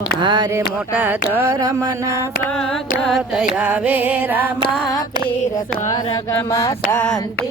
હારે મોટા ધર્મના ભગત આવે રામા પીર સ્વર્ગમાં શાંતિ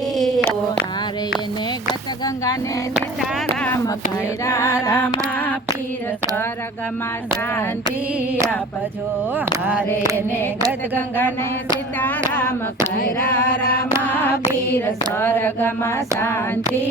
હારે એને ગત ગંગાને સીતારામ કર્યા રામા પીર સ્વર્ગમાં શાંતિ આપજો હારે ને ગત ગંગાને સીતારામ કર્યા રામા પીર સ્વર્ગમાં શાંતિ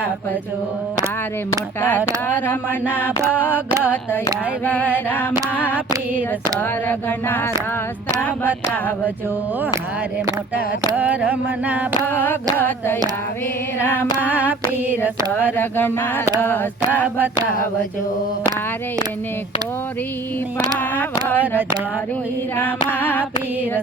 આપજો હારે મોટા ધર્મના ભગત આવ્યા રામા પીર સ્વર્ગના રસ્તા બતાવજો હારે મોટા ધર્મના ભગત આવે રામા પીર સ્વર્ગમાં રસ્તા બતાવજો હારે એને કોરી પાવર ધરી રામા પીર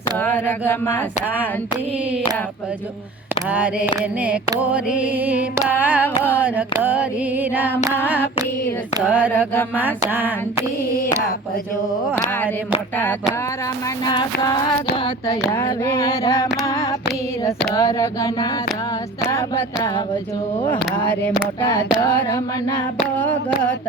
સ્વર્ગમાં શાંતિ આપજો હારે ને કોરી પાવર કરી રામા પીર સ્વર્ગમાં શાંતિ આપજો હારે મોટા ધર્મના ભગત આવે રામા પીર સ્વર્ગના રસ્તા બતાવજો હારે મોટા ધર્મના ભગત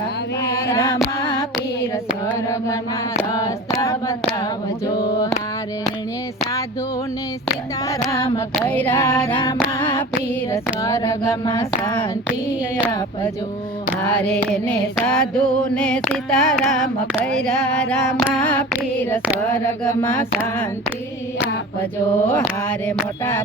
આવે રામા પીર સ્વર્ગના રસ્તા બતાવજો હારે ને સાધુ ને સીતારામ કર્યા રામા પીર સ્વર્ગમાં શાંતિ આપજો હારે ને સાધુ ને સીતારામ કર્યા રામા પીર સ્વર્ગમાં શાંતિ આપજો હારે મોટા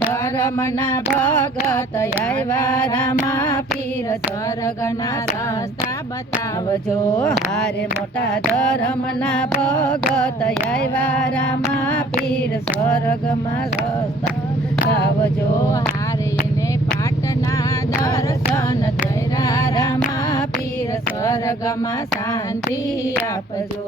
ધર્મના ભગત આવ્યા રામા પીર સ્વર્ગના રસ્તા બતાવજો હારે મોટા ધર્મના ભગત આવ્યા રામા પીર સ્વર્ગમાં રસ્તા બતાવજો હારે એને પાટના દર્શન કર્યા રામા પીર સ્વર્ગમાં શાંતિ આપજો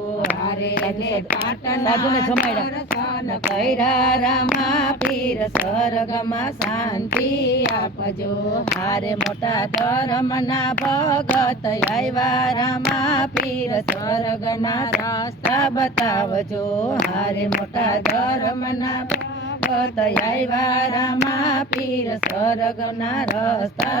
હારે ને પાટના દર્શન કર્યા રામા પીર સ્વર્ગમાં શાંતિ આપજો હારે મોટા ધર્મના ભગત આવ્યા રામા પીર સ્વર્ગના રસ્તા બતાવજો હારે મોટા ધર્મના ભગત આવ્યા રામા પીર સ્વર્ગના રસ્તા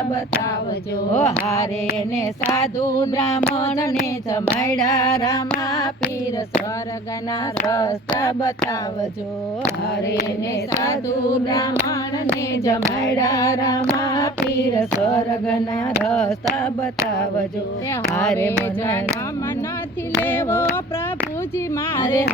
બતાવજો હારે ને સાધુ બ્રાહ્મણ ને જમાડ્યા રામા પીર સ્વર્ગના રસ્તા બતાવજો હારે ને સાધુ બ્રાહ્મણ ને જમાડ્યા રામા પીર સ્વર્ગના રસ્તા બતાવજો હારે જન્મ નથી લેવો પ્રભુજી મારે